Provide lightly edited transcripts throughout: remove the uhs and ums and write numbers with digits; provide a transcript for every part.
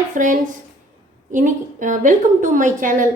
Hi friends, இன்னைக்கு welcome to my channel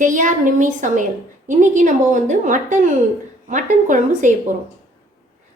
செய்யார் நிம்மி சமையல். இன்றைக்கி நம்ம வந்து மட்டன் குழம்பு செய்ய போகிறோம்.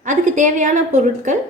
அதுக்கு தேவையான பொருட்கள்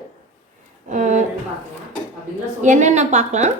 என்னென்ன பார்க்கலாம்.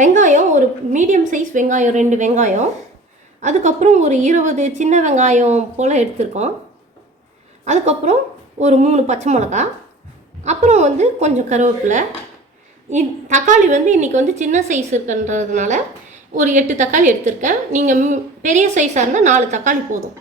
வெங்காயம், ஒரு மீடியம் சைஸ் வெங்காயம் 2 வெங்காயம், அதுக்கப்புறம் ஒரு 20 சின்ன வெங்காயம் போல் எடுத்துருக்கோம். அதுக்கப்புறம் ஒரு 3 பச்சை மிளகா, அப்புறம் வந்து கொஞ்சம் கருவேப்பிலை. தக்காளி வந்து இன்றைக்கி வந்து சின்ன சைஸ் இருக்குன்றதுனால ஒரு 8 தக்காளி எடுத்திருக்கேன். நீங்கள் பெரிய சைஸாக இருந்தால் 4 தக்காளி போதும்.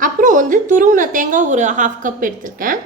அப்புறம் வந்து துருவின தேங்காய் ஒரு 1/2 கப் எடுத்திருக்கேன்.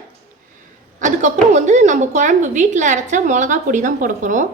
அதுக்கப்புறம் வந்து நம்ம குழம்பு வீட்டில் அரைச்ச மிளகா பொடி தான் போட போகிறோம்.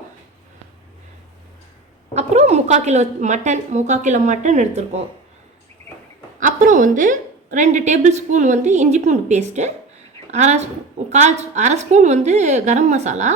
அப்புறம் 3/4 கிலோ மட்டன் எடுத்திருக்கோம். அப்புறம் வந்து 2 டேபிள் ஸ்பூன் வந்து இஞ்சி பூண்டு பேஸ்ட்டு, அரை ஸ்பூன் வந்து கரம் மசாலா,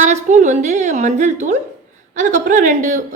அரை ஸ்பூன் வந்து மஞ்சள் தூள், அதுக்கப்புறம்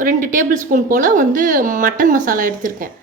2 டேபிள் ஸ்பூன் போல் வந்து மட்டன் மசாலா எடுத்திருக்கேன்.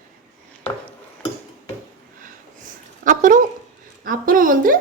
அப்புறம் வந்து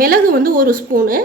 மிளகு வந்து 1 ஸ்பூனு,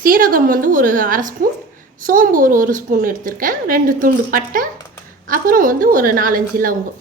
சீரகம் வந்து ஒரு அரை ஸ்பூன், சோம்பு ஒரு ஸ்பூன் எடுத்திருக்கேன், 2 துண்டு பட்டை, அப்புறம் வந்து ஒரு 4-5 லவங்கம்.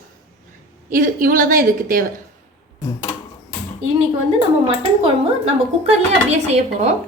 இவ்வளோ தான் இதுக்கு தேவை. இன்றைக்கி வந்து நம்ம மட்டன் குழம்பு நம்ம குக்கர்லேயே அப்படியே செய்ய போகிறோம்.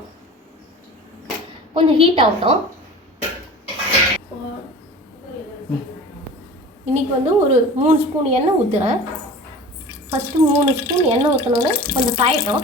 கொஞ்சம் ஹீட் ஆகட்டும். இன்றைக்கி வந்து ஒரு 3 ஸ்பூன் எண்ணெய் ஊற்றுறேன். ஃபஸ்ட்டு 3 ஸ்பூன் எண்ணெய் ஊற்றினோன்னு கொஞ்சம் காயட்டும்.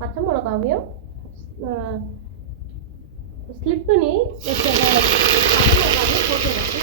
பச்சை மிளகாவையும் ஸ்லிப் பண்ணி பச்சை மிளகாவையும் போட்டு வச்சு,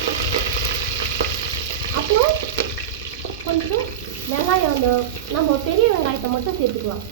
அப்புறம் கொஞ்சம் வெங்காயம், அந்த நம்ம பெரிய வெங்காயத்தை மட்டும் சேர்த்துக்கலாம்.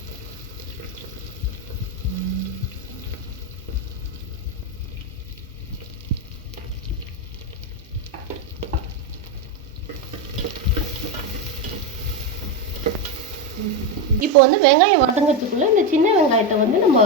இப்போ வந்து வெங்காயம் வதங்கிறதுக்குள்ளே இந்த சின்ன வெங்காயத்தை வந்து நம்ம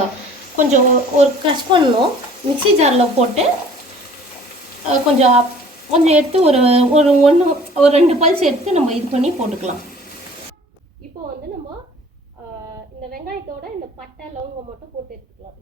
கொஞ்சம் ஒரு க்ரஷ் பண்ணணும். மிக்ஸி ஜாரில் போட்டு கொஞ்சம் எடுத்து ஒரு 2 பல்ஸ் எடுத்து நம்ம இது பண்ணி போட்டுக்கலாம். இப்போ வந்து நம்ம இந்த வெங்காயத்தோட இந்த பட்டை லவங்கம் மட்டும் போட்டு எடுத்துக்கலாம்.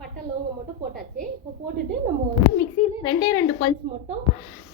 பட்டை லவங்கம் மட்டும் போட்டாச்சு. இப்போ போட்டுட்டு நம்ம வந்து மிக்ஸியில் 2 பல்ஸ் மட்டும்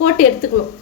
போட்டு எடுத்துக்கணும்.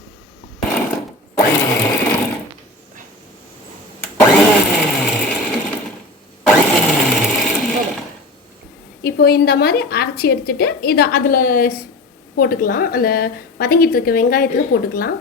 இப்போ இந்த மாதிரி அரைச்சி எடுத்துட்டு இதை அதில் போட்டுக்கலாம். அந்த வதங்கிட்டு இருக்க வெங்காயத்தில் போட்டுக்கலாம்.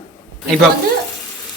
இப்போ வந்து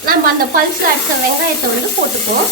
நம்ம அந்த பல்ஸில் அடித்த வெங்காயத்தை வந்து போட்டுக்குவோம்.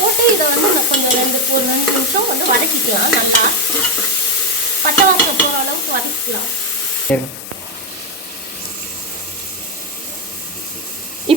போட்டு இதை வந்து கொஞ்சம் ஒரு 2 நிமிஷம் வந்து வதக்கிக்கலாம். நல்லா பச்சை வாசனை போகிற அளவுக்கு வதக்கிக்கலாம்.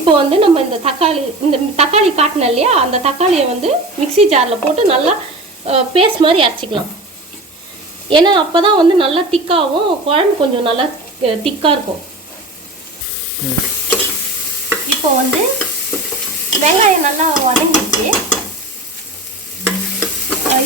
இப்போ வந்து நம்ம இந்த தக்காளி காட்டினோம் இல்லையா, அந்த தக்காளியை வந்து மிக்ஸி ஜாரில் போட்டு நல்லா பேஸ்ட் மாதிரி அரைச்சிக்கலாம். ஏன்னா அப்போ தான் வந்து நல்லா திக்காகவும் குழம்பு கொஞ்சம் நல்லா திக்காக இருக்கும். இப்போ வந்து வெங்காயம் நல்லா வதங்கிடுச்சு.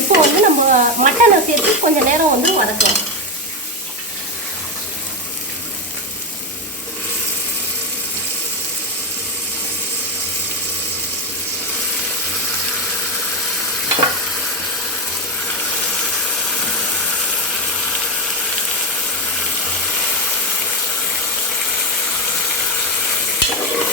இப்போ வந்து நம்ம மட்டனை சேர்த்து கொஞ்சம் நேரம் வந்து வதக்கலாம்.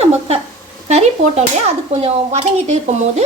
நம்ம கறி போட்டோம் இல்லையா, அது கொஞ்சம் வதங்கிட்டு இருக்கும்போது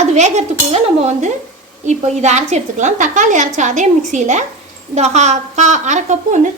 அது வேகிறதுக்குள்ளே நம்ம வந்து இப்போ இதை அரைச்சி எடுத்துக்கலாம். தக்காளி அரைச்ச அதே மிக்சியில் இந்த அரை கப்பு வந்து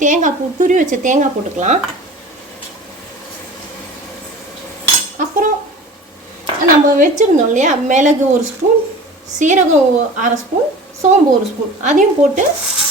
துருவி வச்ச தேங்காய் போட்டுக்கலாம். அப்புறம் நம்ம வச்சுருந்தோம் இல்லையா, மிளகு 1 ஸ்பூன், சீரகம் அரை ஸ்பூன், சோம்பு 1 ஸ்பூன், அதையும் போட்டு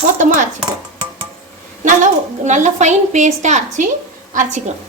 மொத்தமாக அரைச்சிக்கலாம். நல்லா ஃபைன் பேஸ்ட்டாக அரைச்சிக்கலாம்.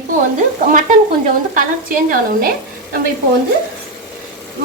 இப்போ வந்து மட்டன் கொஞ்சம் வந்து கலர் சேஞ்ச் ஆனோடனே நம்ம இப்போ வந்து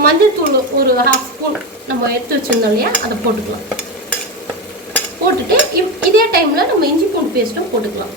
மஞ்சள் தூள் ஒரு 1/2 ஸ்பூன் நம்ம எடுத்து வச்சுருந்தோம் இல்லையா, அதை போட்டுக்கலாம். போட்டுட்டு இதே டைமில் நம்ம இஞ்சி பூண்டு பேஸ்ட்டும் போட்டுக்கலாம்.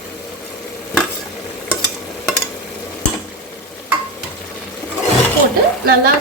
போட்டு நல்லா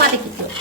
வதக்கிக்கலாம்.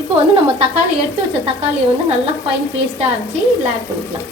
இப்போ வந்து நம்ம தக்காளி எடுத்து வச்ச தக்காளியை வந்து நல்லா ஃபைன் பேஸ்ட்டாக அரைச்சி இதில் ஆட் பண்ணிக்கலாம்.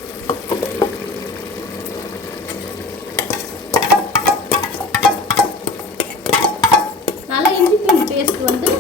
நல்லா இஞ்சி பூண்டு பேஸ்ட் வந்து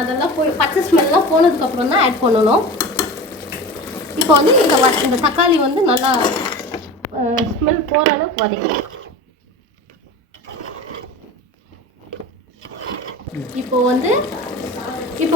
அதெல்லாம் போய் பச்சை ஸ்மெல்லாம் போனதுக்கப்புறம் தான் ஆட் பண்ணணும். இப்போ வந்து இந்த தக்காளி வந்து நல்லா ஸ்மெல் போகிற அளவுக்கு வதக்கலாம். இப்போ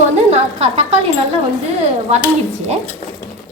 வந்து நான் தக்காளி நல்லா வந்து வதங்கிடுச்சு.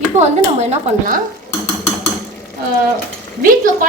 இப்போ வந்து நம்ம என்ன பண்ணலாம், வீட்டில்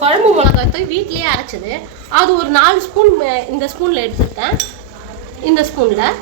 குழம்பு மிளகாய் வீட்டிலேயே அரைச்சது அது ஒரு 4 ஸ்பூன் இந்த ஸ்பூனில் எடுத்துருக்கேன். இந்த ஸ்பூனில்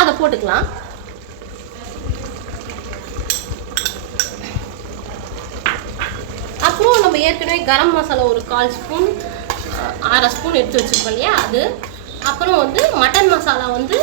அதை போட்டுக்கலாம். அப்புறம் நம்ம ஏற்கனவே கரம் மசாலா ஒரு 1/4 ஸ்பூன் 1/2 ஸ்பூன் எடுத்து வச்சுருக்கோம் இல்லையா, அது. அப்புறம் வந்து மட்டன் மசாலா வந்து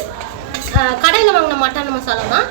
கடையில் வாங்கின மட்டன் மசாலா தான்,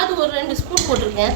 அது ஒரு 2 ஸ்பூன் போட்டிருக்கேன்.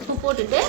இப்போ போட்டுட்டு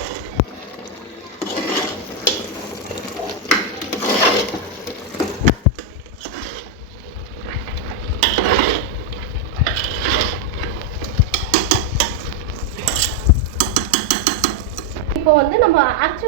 இப்போ வந்து நம்ம அரைச்சி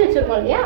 வச்சிருக்கோம் இல்லையா,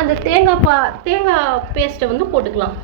அந்த தேங்காய் பேஸ்ட்டை வந்து போட்டுக்கலாம்.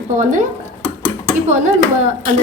இப்போ வந்து நம்ம அந்த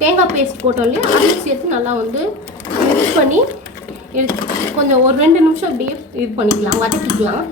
தேங்காய் பேஸ்ட் போட்டோம் இல்லையா, அதையும் சேர்த்து நல்லா வந்து மிக்ஸ் பண்ணி கொஞ்சம் ஒரு 2 நிமிஷம் அப்படியே இது பண்ணிக்கலாம், வதக்கிக்கலாம்.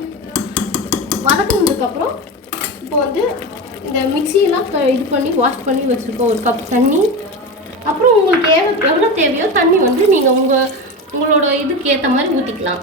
வதக்கினதுக்கப்புறம் இப்போ வந்து இந்த மிக்சியெல்லாம் இது பண்ணி வாஷ் பண்ணி வச்சுருக்கோம் ஒரு கப் தண்ணி. அப்புறம் உங்களுக்கு எவ்வளோ தேவையோ தண்ணி வந்து நீங்கள் உங்களோட இதுக்கு ஏற்ற மாதிரி ஊற்றிக்கலாம்.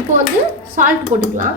இப்போ வந்து சால்ட் போட்டுக்கலாம்.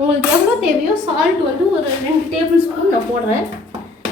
உங்களுக்கு எவ்வளோ தேவையோ சால்ட் வந்து ஒரு 2 டேபிள் ஸ்பூன் நான் போடுறேன்.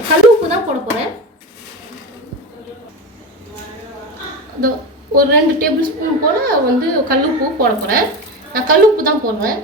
கல் உப்பு தான் போட போகிறேன். ஒரு 2 டேபிள் ஸ்பூன் போல் வந்து கல் உப்பு போட போகிறேன். நான் கல் உப்பு தான் போடுறேன்.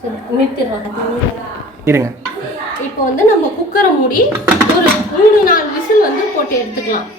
சரி, நிறுத்திடுறேன். இப்போ வந்து நம்ம குக்கரை மூடி ஒரு 3-4 விசில் வந்து போட்டு எடுத்துக்கலாம்.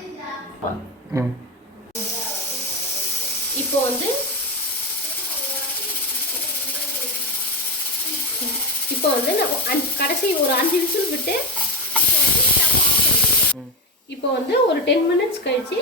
இப்போ வந்து நம்ம கடைசி ஒரு 5 விசில் விட்டு இப்போ வந்து ஒரு 10 மினிட்ஸ் கழிச்சு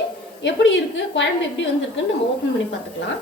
எப்படி இருக்கு, குழம்பு எப்படி வந்திருக்குன்னு நம்ம ஓப்பன் பண்ணி பார்த்துக்கலாம்.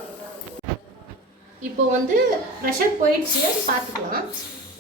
இப்போ வந்து ப்ரெஷர் போயிடுச்சு, பார்த்துக்கலாம்.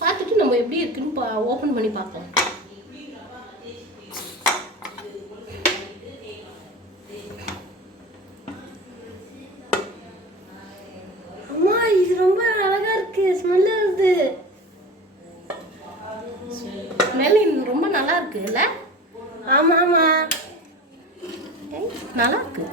பார்த்துட்டு நம்ம எப்படி இருக்குன்னு ஓப்பன் பண்ணி பார்க்கலாம். அம்மா, இது ரொம்ப அழகா இருக்கு. ஸ்மெல் வருது. ஸ்மெல் ரொம்ப நல்லா இருக்கு இல்ல? ஆமா ஆமா, நல்லா இருக்கு.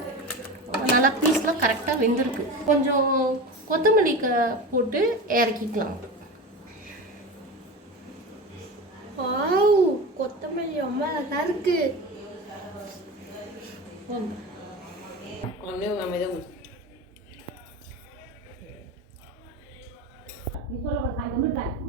நல்லா பீஸ்லாம் கரெக்டாக வெந்திருக்கு. கொஞ்சம் கொத்தமல்லி போட்டு இறக்கிக்கலாம். கொத்தமல்லி ரொம்ப அழகா இருக்கு.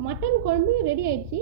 மட்டன் குழம்பு ரெடி ஆயிடுச்சு.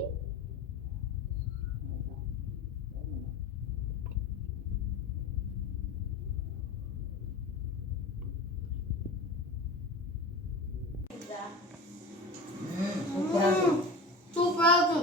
சூப்பரா இருக்கு.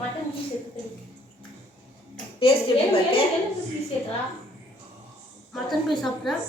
மட்டன் பீஸ் எடுத்து டேஸ்ட் எப்படி இருக்கு? மட்டன் பீஸ் சாப்பிட்டேன்,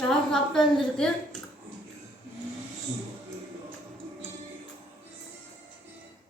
நல்லா சாப்பிட்டா இருந்திருக்கு.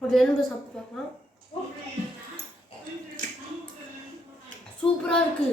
ஒரு எலும்பு சாப்பிட்டு பார்க்கலாம். சூப்பராக இருக்கு.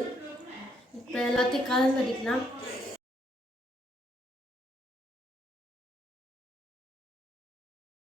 இப்போ எல்லாத்தையும் கலந்து அடிக்கலாம்.